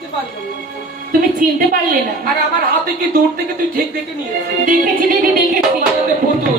চিনতে পারলাম না। তুমি চিনতে পারলে না? আর আমার হাতে কি দূর থেকে তুই ঠিক দেখে নিয়েছিস? দেখেছি দিদি, দেখেছি। আমার হাতে পুতুল।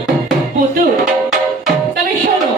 পুতুল? তবে শোনো,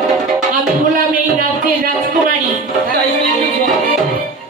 আমি হলাম এই রাজ্যের রাজকুমারী। তাই কিন্তু শোন,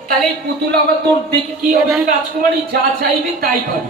তাহলে এই পুতুল আবার তোর দেখে কি হবে? রাজকুমারী যা চাইবে তাই পাবে।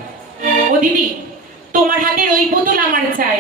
ও দিদি, তোমার হাতের ওই পুতুল আমার চাই।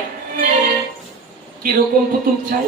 কিরকম পুতুল চাই?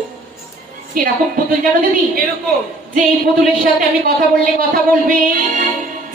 কিরকম পুতুল জানো দিদি? এরকম যে এই পুতুলের সাথে আমি কথা বললে কথা বলবে,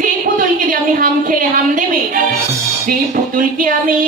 যে পুতুলকে দিয়ে আমি হাম খেলে হাম দেবে, যে পুতুলকে আমি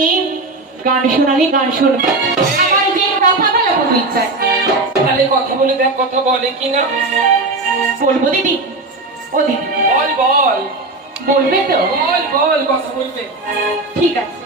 গান শোনালে গান শুনবে। আমার যে কথা বলা পুতুল চাই। তাহলে কথা বলে দেখ, কথা বলে কিনা। বলবো দিদি? ও দিদি বল বল বলবে তো? বল বল, কথা বলবে। ঠিক আছে।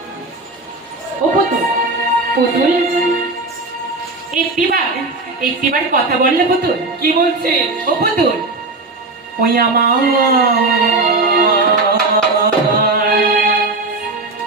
ও পুতুল, পুতুল একটিবার কথা বললে পুতুল? কি বলছে? ও পুতুল, ওই আমার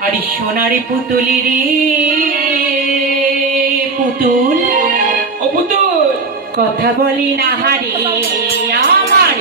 আরে সোনারে পুতুলি রে পুতুল, ও পুতুল কথা বলি না হারে আমার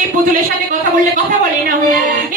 এই পুতুলের সাথে কথা বললে কথা বলে না,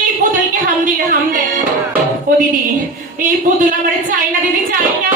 এই পুতুলকে হাম দিলে হাম দেয়। ও দিদি, এই পুতুল আমার চাই না দিদি, চাই না।